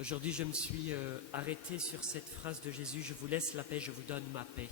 Aujourd'hui, je me suis arrêté sur cette phrase de Jésus, « Je vous laisse la paix, je vous donne ma paix ».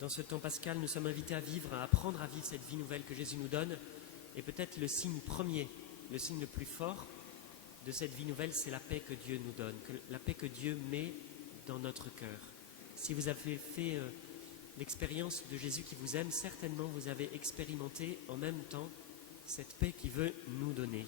Dans ce temps pascal, nous sommes invités à vivre, à apprendre à vivre cette vie nouvelle que Jésus nous donne. Et peut-être le signe premier, le signe le plus fort de cette vie nouvelle, c'est la paix que Dieu nous donne, la paix que Dieu met dans notre cœur. Si vous avez fait l'expérience de Jésus qui vous aime, certainement vous avez expérimenté en même temps cette paix qu'il veut nous donner.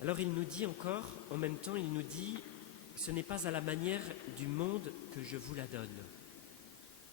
Alors il nous dit encore, en même temps, il nous dit « Ce n'est pas à la manière du monde que je vous la donne ».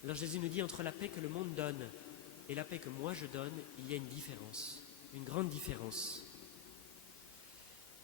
Alors Jésus nous dit, entre la paix que le monde donne et la paix que moi je donne, il y a une différence, une grande différence.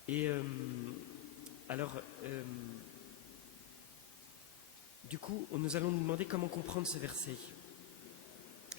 Et du coup, nous allons nous demander comment comprendre ce verset.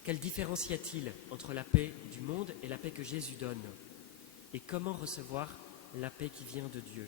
Quelle différence y a-t-il entre la paix du monde et la paix que Jésus donne? Et comment recevoir la paix qui vient de Dieu?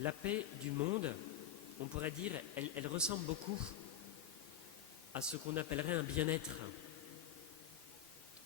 La paix du monde, on pourrait dire, elle ressemble beaucoup à ce qu'on appellerait un bien-être.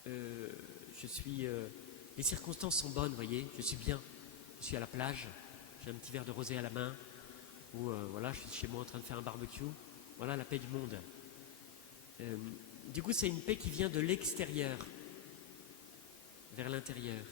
Les circonstances sont bonnes, vous voyez, je suis bien. Je suis à la plage, j'ai un petit verre de rosé à la main, ou voilà, je suis chez moi en train de faire un barbecue. Voilà la paix du monde. Du coup, c'est une paix qui vient de l'extérieur vers l'intérieur.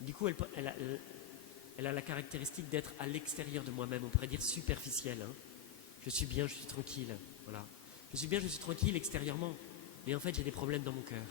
Du coup, elle a la caractéristique d'être à l'extérieur de moi-même, on pourrait dire superficielle. Hein. Je suis bien, je suis tranquille. Voilà. Je suis bien, je suis tranquille extérieurement, mais en fait, j'ai des problèmes dans mon cœur.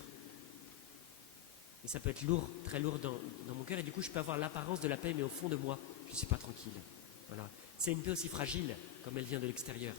Et ça peut être lourd, très lourd dans mon cœur, et du coup, je peux avoir l'apparence de la paix, mais au fond de moi, je ne suis pas tranquille. Voilà. C'est une paix aussi fragile, comme elle vient de l'extérieur.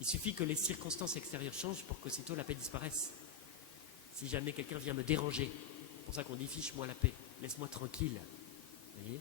Il suffit que les circonstances extérieures changent pour qu'aussitôt la paix disparaisse. Si jamais quelqu'un vient me déranger, c'est pour ça qu'on dit fiche-moi la paix, laisse-moi tranquille. Vous voyez ?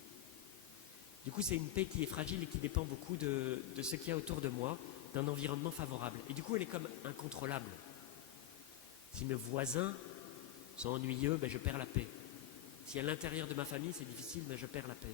Du coup, c'est une paix qui est fragile et qui dépend beaucoup de ce qu'il y a autour de moi, d'un environnement favorable. Et du coup, elle est comme incontrôlable. Si mes voisins sont ennuyeux, ben je perds la paix. Si à l'intérieur de ma famille, c'est difficile, ben je perds la paix.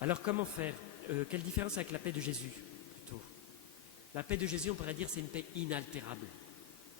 Alors, comment faire? Quelle différence avec la paix de Jésus, plutôt? La paix de Jésus, on pourrait dire, c'est une paix inaltérable.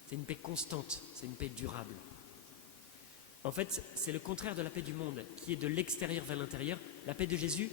C'est une paix constante, c'est une paix durable. En fait, c'est le contraire de la paix du monde, qui est de l'extérieur vers l'intérieur. La paix de Jésus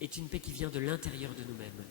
est une paix qui vient de l'intérieur de nous-mêmes.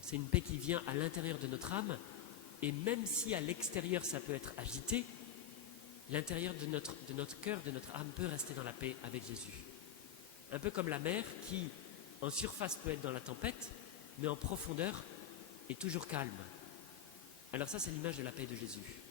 C'est une paix qui vient à l'intérieur de notre âme, et même si à l'extérieur ça peut être agité, l'intérieur de notre cœur, de notre âme peut rester dans la paix avec Jésus. Un peu comme la mer qui, en surface, peut être dans la tempête, mais en profondeur est toujours calme. Alors ça, c'est l'image de la paix de Jésus.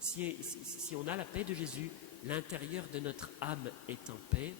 Si on a la paix de Jésus, l'intérieur de notre âme est en paix,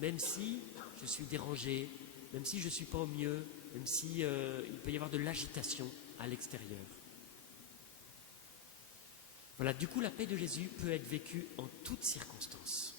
même si je suis dérangé, même si je ne suis pas au mieux, même si il peut y avoir de l'agitation à l'extérieur. Voilà, du coup, la paix de Jésus peut être vécue en toutes circonstances.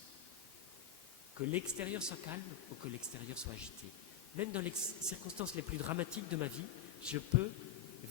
Que l'extérieur soit calme ou que l'extérieur soit agité. Même dans les circonstances les plus dramatiques de ma vie, je peux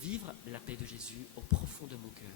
vivre la paix de Jésus au profond de mon cœur.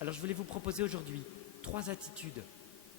Alors, je voulais vous proposer aujourd'hui 3 attitudes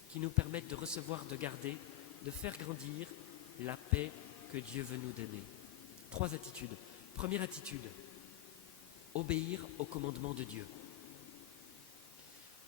qui nous permettent de recevoir, de garder, de faire grandir la paix que Dieu veut nous donner. 3 attitudes. Première attitude, obéir au commandement de Dieu.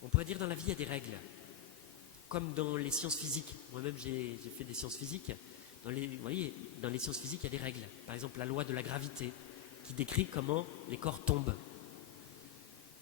On pourrait dire dans la vie, il y a des règles, comme dans les sciences physiques. Moi-même, j'ai fait des sciences physiques. Vous voyez, dans les sciences physiques, il y a des règles. Par exemple, la loi de la gravité, qui décrit comment les corps tombent,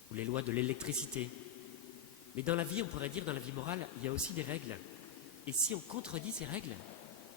ou les lois de l'électricité. Mais dans la vie, on pourrait dire, dans la vie morale, il y a aussi des règles. Et si on contredit ces règles,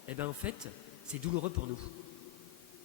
eh bien en fait, c'est douloureux pour nous.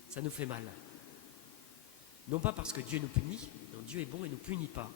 Ça nous fait mal. Non pas parce que Dieu nous punit, non, Dieu est bon et ne nous punit pas,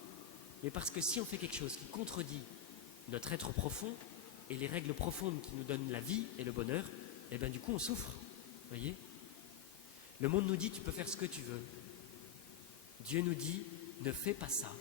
mais parce que si on fait quelque chose qui contredit notre être profond et les règles profondes qui nous donnent la vie et le bonheur, eh bien du coup on souffre. Voyez ? Le monde nous dit tu peux faire ce que tu veux. Dieu nous dit ne fais pas ça.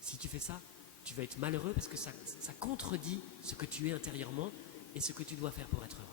Si tu fais ça, tu vas être malheureux parce que ça contredit ce que tu es intérieurement et ce que tu dois faire pour être heureux.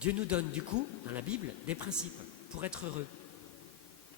Dieu nous donne du coup, dans la Bible, des principes pour être heureux,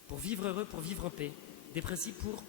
pour vivre en paix, des principes pour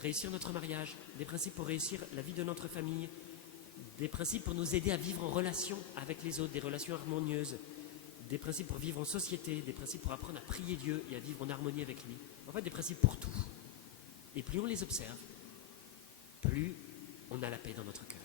réussir notre mariage, des principes pour réussir la vie de notre famille, des principes pour nous aider à vivre en relation avec les autres, des relations harmonieuses, des principes pour vivre en société, des principes pour apprendre à prier Dieu et à vivre en harmonie avec lui. En fait, des principes pour tout. Et plus on les observe, plus on a la paix dans notre cœur.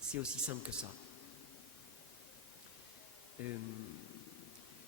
C'est aussi simple que ça.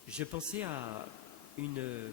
Je pensais à une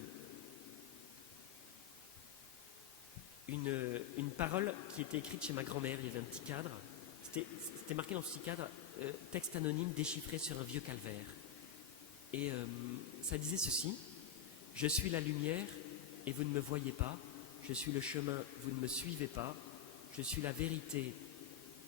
parole qui était écrite chez ma grand-mère. Il y avait un petit cadre. C'était marqué dans ce petit cadre, texte anonyme déchiffré sur un vieux calvaire. Et ça disait ceci: je suis la lumière et vous ne me voyez pas. Je suis le chemin, vous ne me suivez pas. Je suis la vérité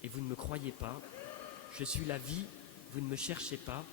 et vous ne me croyez pas. Je suis la vie, vous ne me cherchez pas.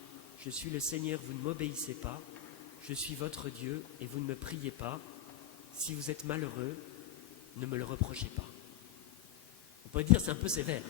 Je suis le Seigneur, vous ne m'obéissez pas. Je suis votre Dieu et vous ne me priez pas. Si vous êtes malheureux, ne me le reprochez pas. On peut dire c'est un peu sévère.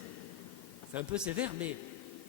C'est un peu sévère, mais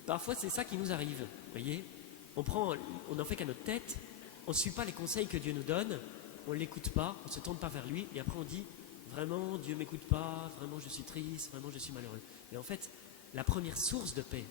parfois c'est ça qui nous arrive. Vous voyez, on en fait qu'à notre tête, on ne suit pas les conseils que Dieu nous donne, on ne l'écoute pas, on ne se tourne pas vers lui, et après on dit vraiment Dieu ne m'écoute pas, vraiment je suis triste, vraiment je suis malheureux. Mais en fait, la première source de paix,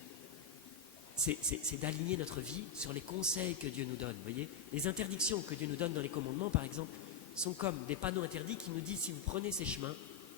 c'est d'aligner notre vie sur les conseils que Dieu nous donne. Vous voyez, les interdictions que Dieu nous donne dans les commandements, par exemple, sont comme des panneaux interdits qui nous disent si vous prenez ces chemins,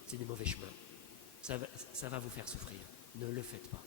c'est des mauvais chemins. Ça va vous faire souffrir. Ne le faites pas.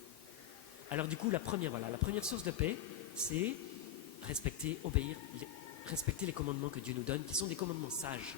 Alors du coup, la première source de paix, c'est respecter, obéir, respecter les commandements que Dieu nous donne, qui sont des commandements sages,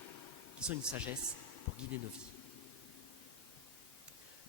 qui sont une sagesse pour guider nos vies.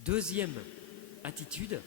Deuxième attitude,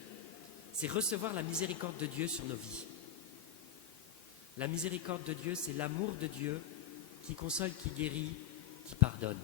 c'est recevoir la miséricorde de Dieu sur nos vies. La miséricorde de Dieu, c'est l'amour de Dieu qui console, qui guérit, qui pardonne.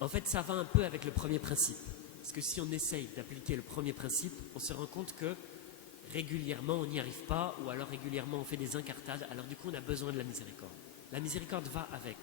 En fait, ça va un peu avec le premier principe. Parce que si on essaye d'appliquer le premier principe, on se rend compte que régulièrement on n'y arrive pas, ou alors régulièrement on fait des incartades, alors du coup on a besoin de la miséricorde. La miséricorde va avec.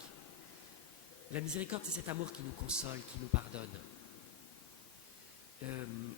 La miséricorde, c'est cet amour qui nous console, qui nous pardonne.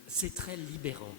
C'est très libérant.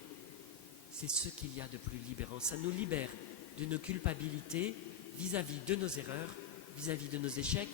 C'est ce qu'il y a de plus libérant. Ça nous libère de nos culpabilités vis-à-vis de nos erreurs, vis-à-vis de nos échecs,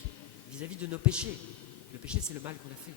vis-à-vis de nos péchés. Le péché, c'est le mal qu'on a fait.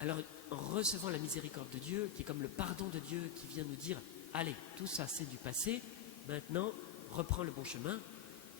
Alors, en recevant la miséricorde de Dieu, qui est comme le pardon de Dieu, qui vient nous dire « Allez, tout ça, c'est du passé, maintenant, reprends le bon chemin »,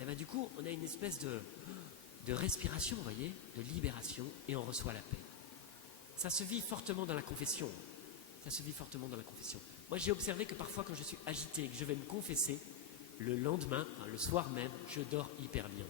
et bien du coup, on a une espèce de respiration, vous voyez, de libération, et on reçoit la paix. Ça se vit fortement dans la confession. Ça se vit fortement dans la confession. Moi, j'ai observé que parfois, quand je suis agité et que je vais me confesser, le lendemain, le soir même, je dors hyper bien.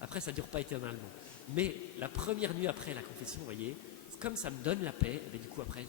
Après, ça ne dure pas éternellement. Mais la première nuit après la confession, vous voyez, comme ça me donne la paix, et du coup, après,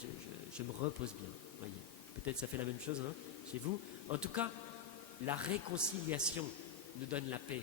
je me repose bien. Vous voyez. Peut-être ça fait la même chose chez vous. En tout cas, la réconciliation nous donne la paix.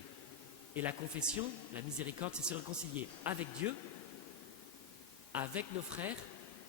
Et la confession, la miséricorde, c'est se réconcilier avec Dieu, avec nos frères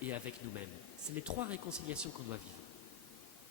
et avec nous-mêmes. C'est les trois réconciliations qu'on doit vivre.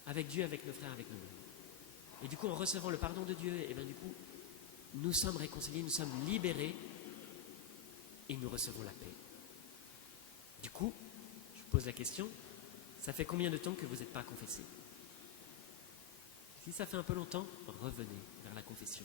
Avec Dieu, avec nos frères, avec nous-mêmes. Et du coup, en recevant le pardon de Dieu, et bien du coup, nous sommes réconciliés, nous sommes libérés et nous recevons la paix. Du coup, je vous pose la question, ça fait combien de temps que vous n'êtes pas confessé? Si ça fait un peu longtemps, revenez vers la confession.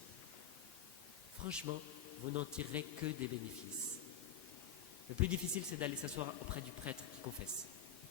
Franchement, vous n'en tirerez que des bénéfices. Le plus difficile, c'est d'aller s'asseoir auprès du prêtre qui confesse.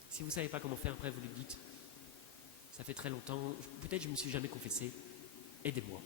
Si vous ne savez pas comment faire, après vous lui dites, ça fait très longtemps, peut-être je ne me suis jamais confessé, aidez-moi.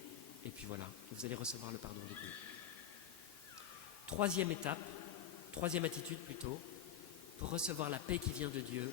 Et puis voilà, vous allez recevoir le pardon de Dieu. Troisième étape, troisième attitude plutôt, pour recevoir la paix qui vient de Dieu,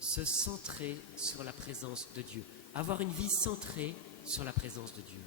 se centrer sur la présence de Dieu. Avoir une vie centrée sur la présence de Dieu.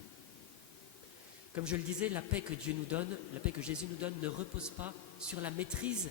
Comme je le disais, la paix que Dieu nous donne, la paix que Jésus nous donne, ne repose pas sur la maîtrise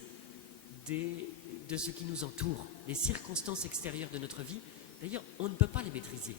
de ce qui nous entoure, les circonstances extérieures de notre vie. D'ailleurs, on ne peut pas les maîtriser.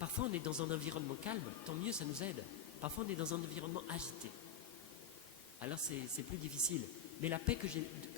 Parfois, on est dans un environnement calme, tant mieux, ça nous aide. Parfois, on est dans un environnement agité. Alors, c'est plus difficile. Mais la paix que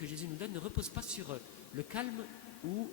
Jésus nous donne ne repose pas sur le calme ou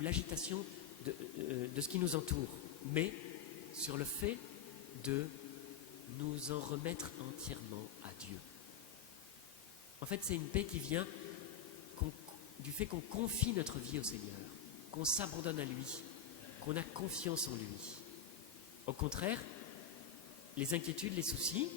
l'agitation de ce qui nous entoure, mais sur le fait de nous en remettre entièrement à Dieu. En fait, c'est une paix qui vient du fait qu'on confie notre vie au Seigneur, qu'on s'abandonne à lui, qu'on a confiance en lui. Au contraire, les inquiétudes, les soucis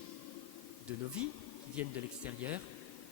de nos vies qui viennent de l'extérieur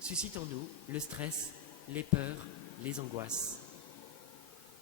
suscitent en nous le stress, les peurs, les angoisses.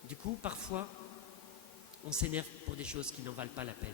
Du coup, parfois, on s'énerve pour des choses qui n'en valent pas la peine.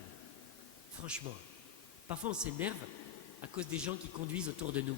Franchement, parfois on s'énerve à cause des gens qui conduisent autour de nous.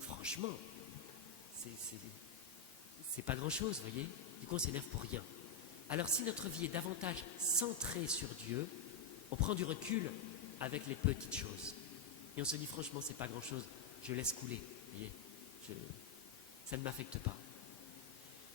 Franchement, c'est pas grand-chose, vous voyez. Du coup, on s'énerve pour rien. Alors si notre vie est davantage centrée sur Dieu, on prend du recul avec les petites choses. Et on se dit franchement, c'est pas grand-chose, je laisse couler. Vous voyez, ça ne m'affecte pas.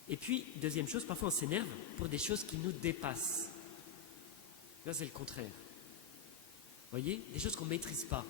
Et puis, deuxième chose, parfois on s'énerve pour des choses qui nous dépassent. Là, c'est le contraire. Vous voyez, des choses qu'on ne maîtrise pas.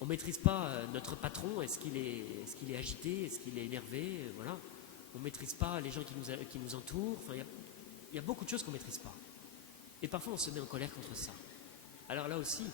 On ne maîtrise pas notre patron, est-ce qu'il est agité, est-ce qu'il est énervé, voilà. On ne maîtrise pas les gens qui nous entourent. Enfin, il y a beaucoup de choses qu'on ne maîtrise pas. Et parfois, on se met en colère contre ça. Alors là aussi,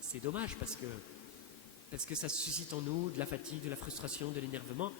c'est dommage parce que ça suscite en nous de la fatigue, de la frustration, de l'énervement,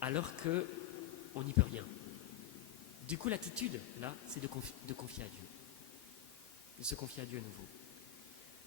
alors qu'on n'y peut rien. Du coup, l'attitude, là, c'est de confier à Dieu. De se confier à Dieu à nouveau.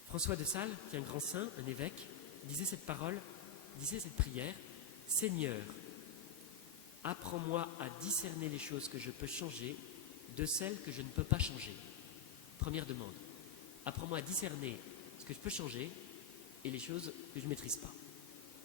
François de Sales, qui est un grand saint, un évêque, disait cette prière, « Seigneur, apprends-moi à discerner les choses que je peux changer de celles que je ne peux pas changer. » Première demande. Apprends-moi à discerner ce que je peux changer et les choses que je ne maîtrise pas.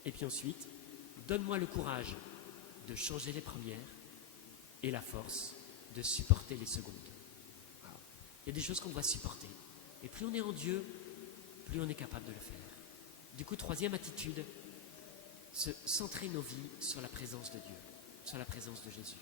Et puis ensuite, donne-moi le courage de changer les premières et la force de supporter les secondes. Voilà. Il y a des choses qu'on doit supporter. Et plus on est en Dieu, plus on est capable de le faire. Du coup, troisième attitude, centrer nos vies sur la présence de Dieu, sur la présence de Jésus.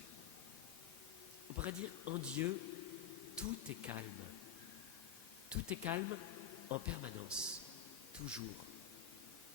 On pourrait dire, en Dieu, tout est calme. Tout est calme en permanence, toujours.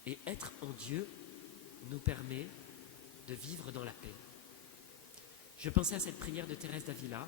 Et être en Dieu nous permet de vivre dans la paix. Je pensais à cette prière de Thérèse d'Avila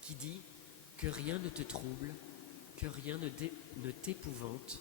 qui dit que rien ne te trouble, que rien ne t'épouvante,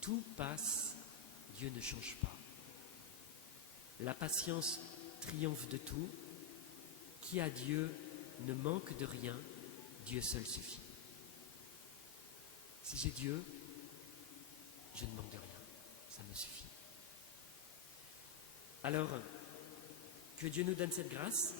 tout passe, Dieu ne change pas. La patience triomphe de tout, qui a Dieu ne manque de rien, Dieu seul suffit. Si j'ai Dieu, je ne manque de rien, ça me suffit. Alors, que Dieu nous donne cette grâce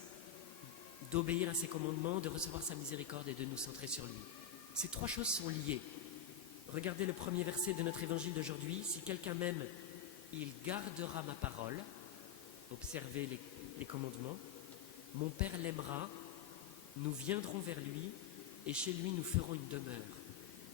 d'obéir à ses commandements, de recevoir sa miséricorde et de nous centrer sur lui. Ces trois choses sont liées. Regardez le premier verset de notre évangile d'aujourd'hui. Si quelqu'un m'aime, il gardera ma parole. Observez les commandements. Mon Père l'aimera, nous viendrons vers lui et chez lui nous ferons une demeure.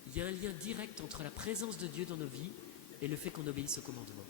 Il y a un lien direct entre la présence de Dieu dans nos vies et le fait qu'on obéisse aux commandements.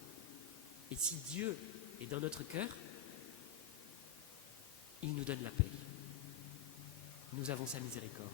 Et si Dieu est dans notre cœur, il nous donne la paix. Nous avons sa miséricorde.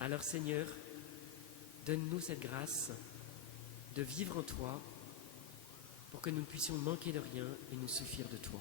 Alors Seigneur, donne-nous cette grâce de vivre en toi pour que nous ne puissions manquer de rien et nous suffire de toi.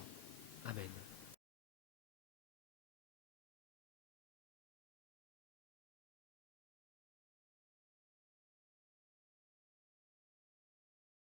Amen.